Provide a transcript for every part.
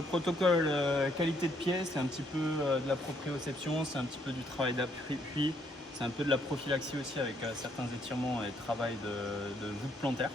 Le protocole qualité de pied, c'est un petit peu de la proprioception, c'est un petit peu du travail d'appui, c'est un peu de la prophylaxie aussi avec certains étirements et travail de voûte plantaire.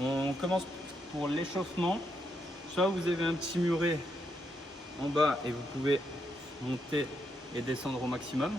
On commence pour l'échauffement. Soit vous avez un petit muret en bas et vous pouvez monter et descendre au maximum.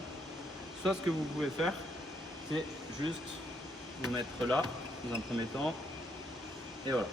Soit ce que vous pouvez faire, c'est juste vous mettre là dans un premier temps et voilà.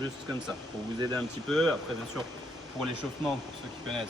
Juste comme ça, pour vous aider un petit peu. Après, bien sûr, pour l'échauffement, pour ceux qui connaissent,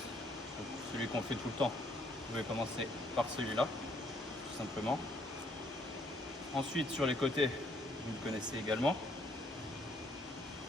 celui qu'on fait tout le temps, vous pouvez commencer par celui-là, tout simplement. Ensuite, sur les côtés, vous le connaissez également.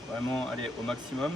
Vraiment aller au maximum,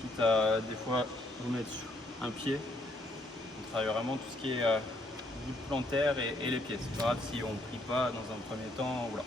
quitte à des fois vous mettre sur un pied. On travaille vraiment tout ce qui est voûte plantaire et les pieds. C'est pas grave si on ne plie pas dans un premier temps. Voilà.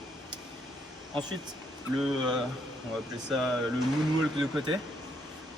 Ensuite, on va appeler ça le moonwalk de côté.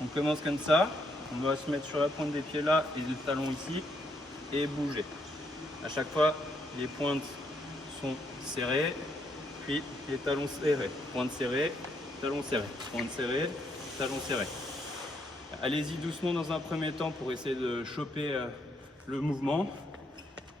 On commence comme ça, on doit se mettre sur la pointe des pieds là et le talon ici et bouger. À chaque fois, les pointes sont serrées, puis les talons serrés. Pointe serrée, talon serré, pointe serrée, talon serré. Allez-y doucement dans un premier temps pour essayer de choper le mouvement.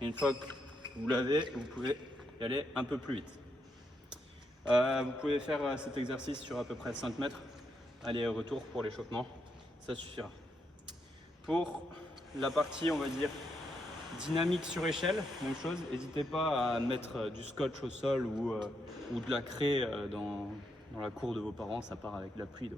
Et une fois que vous l'avez, vous pouvez y aller un peu plus vite. Vous pouvez faire cet exercice sur à peu près 5 mètres, aller-retour pour l'échauffement, ça suffira. Pour la partie, on va dire, dynamique sur échelle, même chose, n'hésitez pas à mettre du scotch au sol ou de la craie dans la cour de vos parents, ça part avec la pluie, ils ne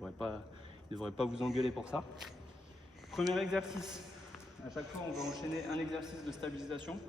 devraient pas vous engueuler pour ça. Premier exercice, à chaque fois on va enchaîner un exercice de stabilisation,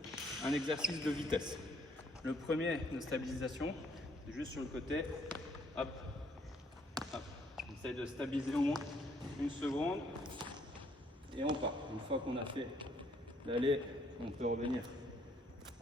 un exercice de vitesse. Le premier de stabilisation, c'est juste sur le côté, hop, hop. On essaye de stabiliser au moins une seconde et on part. Une fois qu'on a fait l'aller, on peut revenir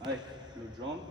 avec l'autre jambe.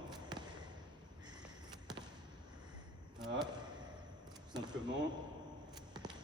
Voilà, tout simplement.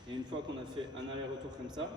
Et une fois qu'on a fait un aller-retour comme ça,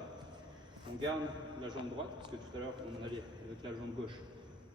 on garde la jambe droite, parce que tout à l'heure on allait avec la jambe gauche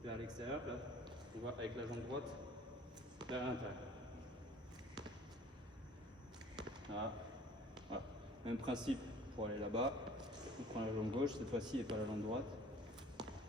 vers l'extérieur, là on va avec la jambe droite vers l'intérieur. Voilà. Voilà. Même principe pour aller là-bas, on prend la jambe gauche cette fois-ci et pas la jambe droite,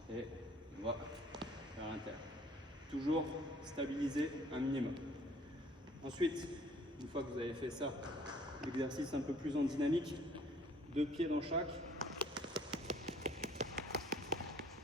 et on va vers l'intérieur. Toujours stabiliser un minimum. Ensuite, une fois que vous avez fait ça, l'exercice un peu plus en dynamique, 2 pieds dans chaque.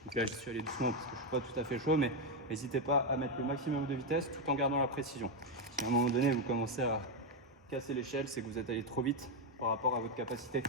Donc là, je suis allé doucement parce que je ne suis pas tout à fait chaud, mais n'hésitez pas à mettre le maximum de vitesse tout en gardant la précision. Si à un moment donné, vous commencez à casser l'échelle, c'est que vous êtes allé trop vite par rapport à votre capacité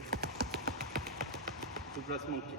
de placement de pied.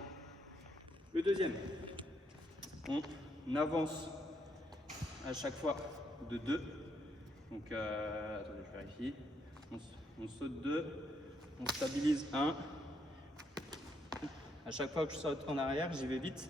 Le deuxième, on avance à chaque fois de 2. Donc, attendez, je vérifie. On saute 2, on stabilise 1. À chaque fois que je saute en arrière, j'y vais vite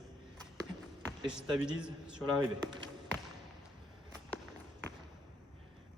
et je stabilise sur l'arrivée.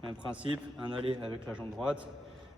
Même principe, un aller avec la jambe droite,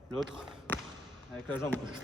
l'autre avec la jambe gauche.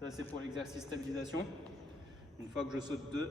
Ça, c'est pour l'exercice stabilisation. Une fois que je saute 2,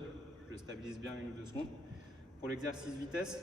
je stabilise bien 1 ou 2 secondes. Pour l'exercice vitesse,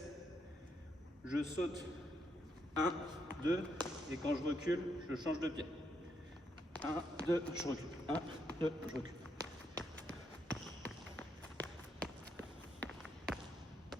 je saute 1, 2, et quand je recule, je change de pied. 1, 2, je recule. 1, 2, je recule.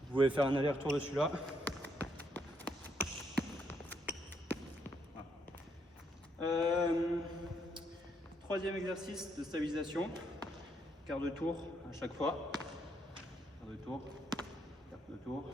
Vous pouvez faire un aller-retour de celui-là. Voilà. Troisième exercice de stabilisation. Quart de tour à chaque fois. Quart de tour. Quart de tour.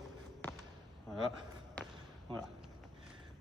Voilà. Voilà.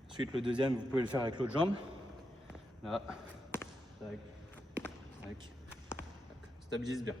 Ensuite, le deuxième, vous pouvez le faire avec l'autre jambe. Là. Tac. Tac. Stabilise bien.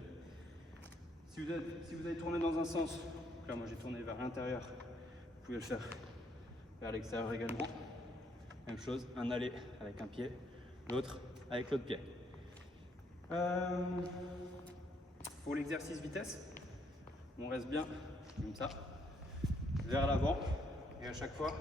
Si vous avez tourné dans un sens, donc là moi j'ai tourné vers l'intérieur, vous pouvez le faire vers l'extérieur également. Même chose, un aller avec un pied, l'autre avec l'autre pied. Pour l'exercice vitesse, on reste bien comme ça, vers l'avant, et à chaque fois,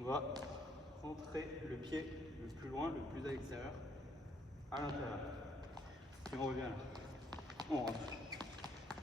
on va rentrer le pied le plus loin, le plus à l'extérieur, à l'intérieur. Et on revient là. On rentre.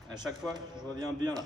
À chaque fois, je reviens bien là.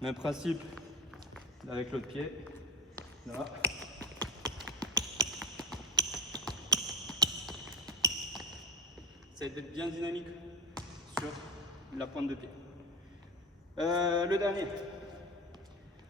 Même principe avec l'autre pied, Là. Essayez d'être bien dynamique sur la pointe de pied. Le dernier.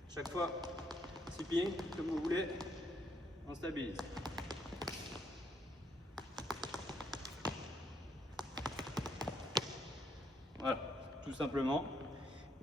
Chaque fois, tipping, comme vous voulez, on stabilise. Voilà, tout simplement.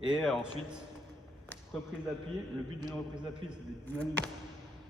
Et ensuite, reprise d'appui. Le but d'une reprise d'appui, c'est d'être dynamique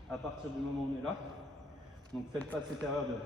à partir du moment où on est là. Donc faites pas cette erreur de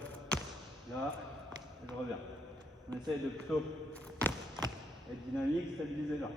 là, et je reviens. On essaye de plutôt être dynamique, stabiliser là.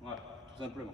Voilà, tout simplement.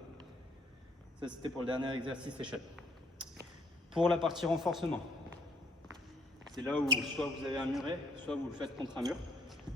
Ça c'était pour le dernier exercice échelle. Pour la partie renforcement, c'est là où soit vous avez un muret, soit vous le faites contre un mur.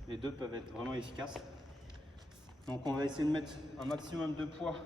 Les deux peuvent être vraiment efficaces. Donc on va essayer de mettre un maximum de poids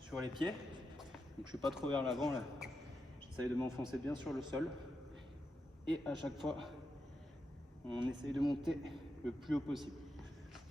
sur les pieds. Donc je ne suis pas trop vers l'avant là. J'essaye de m'enfoncer bien sur le sol. Et à chaque fois, on essaye de monter le plus haut possible.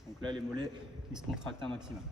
Donc là, les mollets, ils se contractent un maximum.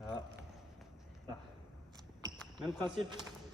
Là. Là. Même principe,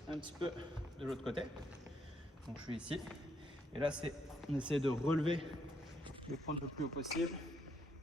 un petit peu de l'autre côté. Donc je suis ici. Et là, on essaie de relever le point le plus haut possible.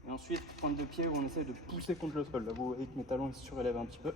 Et ensuite, pointe de pied où on essaie de pousser contre le sol. Là, vous voyez que mes talons ils se surélèvent un petit peu.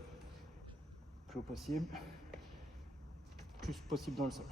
Plus haut possible. Plus possible dans le sol.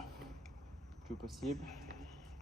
Plus haut possible.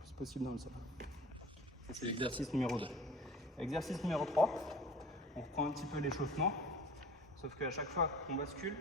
Plus possible dans le sol. C'est l'exercice numéro 2. Exercice numéro 3. On reprend un petit peu l'échauffement. Sauf qu'à chaque fois qu'on bascule,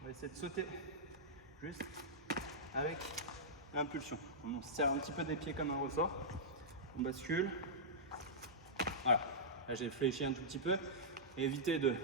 on va essayer de sauter juste avec l'impulsion. On se serre un petit peu des pieds comme un ressort. On bascule. Voilà. Là, j'ai fléchi un tout petit peu. Et évitez de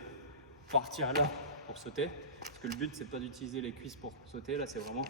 partir là pour sauter. Parce que le but, c'est pas d'utiliser les cuisses pour sauter. Là, c'est vraiment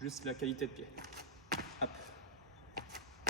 juste la qualité de pied. Hop.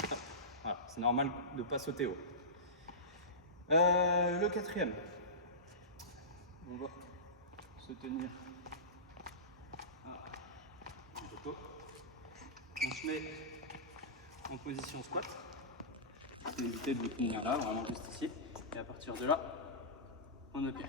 Hop. Voilà. C'est normal de ne pas sauter haut. Le quatrième. On va se tenir à poteau. On se met en position squat. Évitez de vous tenir là, vraiment juste ici. Et à partir de là, on est pied.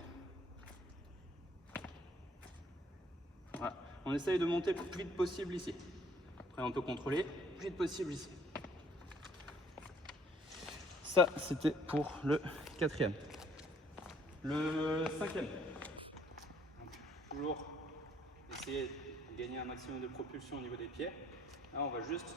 Voilà. On essaye de monter le plus vite possible ici. Après, on peut contrôler le plus vite possible ici. Ça, c'était pour le quatrième. Le cinquième. Donc, toujours essayer de gagner un maximum de propulsion au niveau des pieds. Là, on va juste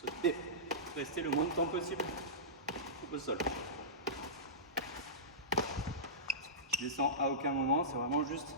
sauter, rester le moins de temps possible au sol. Je descends à aucun moment, c'est vraiment juste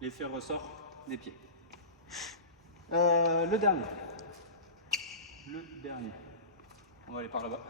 l'effet ressort des pieds. Le dernier. On va aller par là-bas.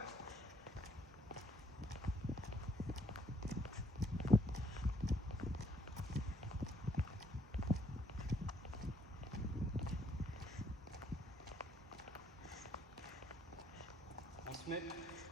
On se met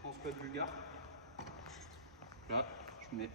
en squat bulgare. Là, je mets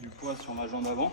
du poids sur ma jambe avant.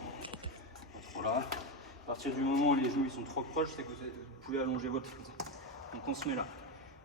Voilà. À partir du moment où les genoux ils sont trop proches, c'est que vous pouvez allonger votre foot. Donc on se met là.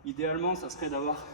Idéalement, ça serait d'avoir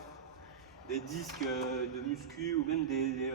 des disques de muscu ou même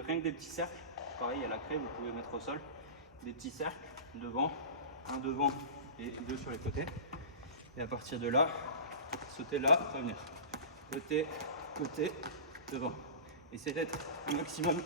rien que des petits cercles. Pareil, à la craie, vous pouvez mettre au sol des petits cercles devant, un devant et deux sur les côtés. Et à partir de là, sauter là, revenir. Côté, côté, devant. Essayez d'être un maximum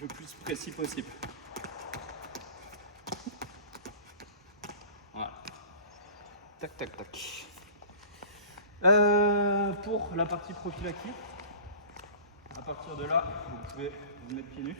le plus précis possible. Voilà. Tac, tac, tac. Pour la partie prophylactique, à partir de là, vous pouvez vous mettre pieds nus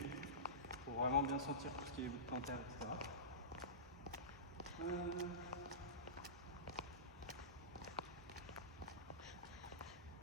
pour vraiment bien sentir tout ce qui est voûte plantaire, etc.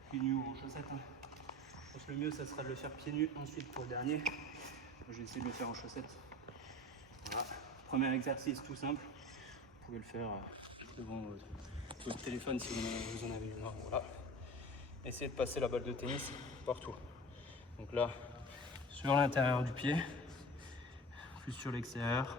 Pieds nus ou en chaussettes. Hein. Je pense que le mieux, ça sera de le faire pieds nus. Ensuite, pour le dernier, je vais essayer de le faire en chaussettes. Voilà. Premier exercice tout simple. Vous pouvez le faire devant votre téléphone si vous en avez une. Voilà. Essayez de passer la balle de tennis partout. Donc là, sur l'intérieur du pied, plus sur l'extérieur,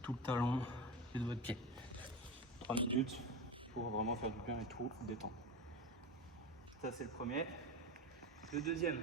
tout le talon et de votre pied. 3 minutes pour vraiment faire du bien et tout détendre. Ça, c'est le premier. Le deuxième,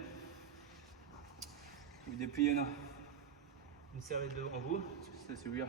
vous dépliez une serviette devant vous. C'est celui-là,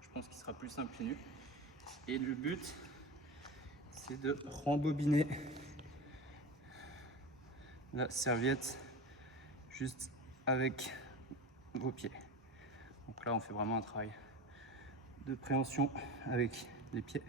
je pense qu'il sera plus simple pieds nus. Et le but, c'est de rembobiner la serviette juste avec vos pieds. Donc là, on fait vraiment un travail de préhension avec les pieds.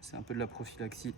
C'est un peu de la prophylaxie.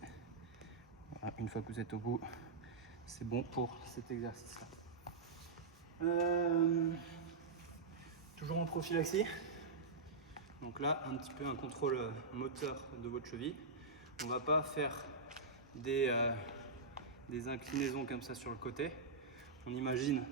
Voilà, une fois que vous êtes au bout, c'est bon pour cet exercice-là. Toujours en prophylaxie. Donc là, un petit peu un contrôle moteur de votre cheville. On ne va pas faire des inclinaisons comme ça sur le côté. On imagine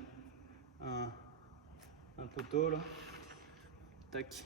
un poteau là. Tac.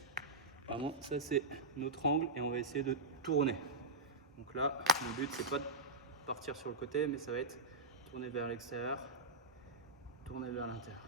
Vraiment, ça c'est notre angle et on va essayer de tourner. Donc là, le but c'est pas de partir sur le côté, mais ça va être tourner vers l'extérieur, tourner vers l'intérieur.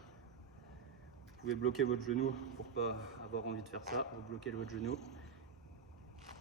Vous pouvez bloquer votre genou pour pas avoir envie de faire ça. Vous bloquez votre genou.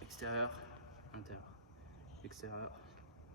Extérieur, intérieur. Extérieur,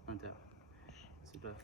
intérieur. C'est de la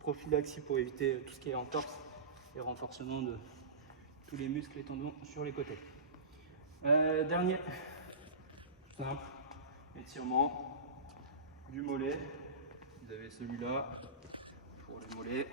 prophylaxie pour éviter tout ce qui est entorse et renforcement de tous les muscles et tendons sur les côtés. Dernier, simple, étirement du mollet. Vous avez celui-là pour les mollets.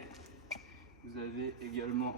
Vous avez également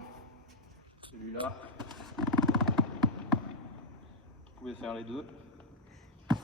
celui-là. Vous pouvez faire les deux.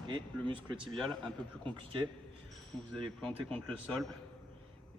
Et le muscle tibial, un peu plus compliqué. Vous allez planter contre le sol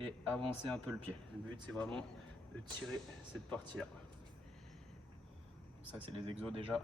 et avancer un peu le pied. Le but, c'est vraiment de tirer cette partie-là. Ça, c'est les exos déjà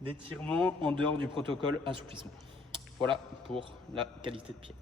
d'étirement en dehors du protocole assouplissement. Voilà pour la qualité de pied.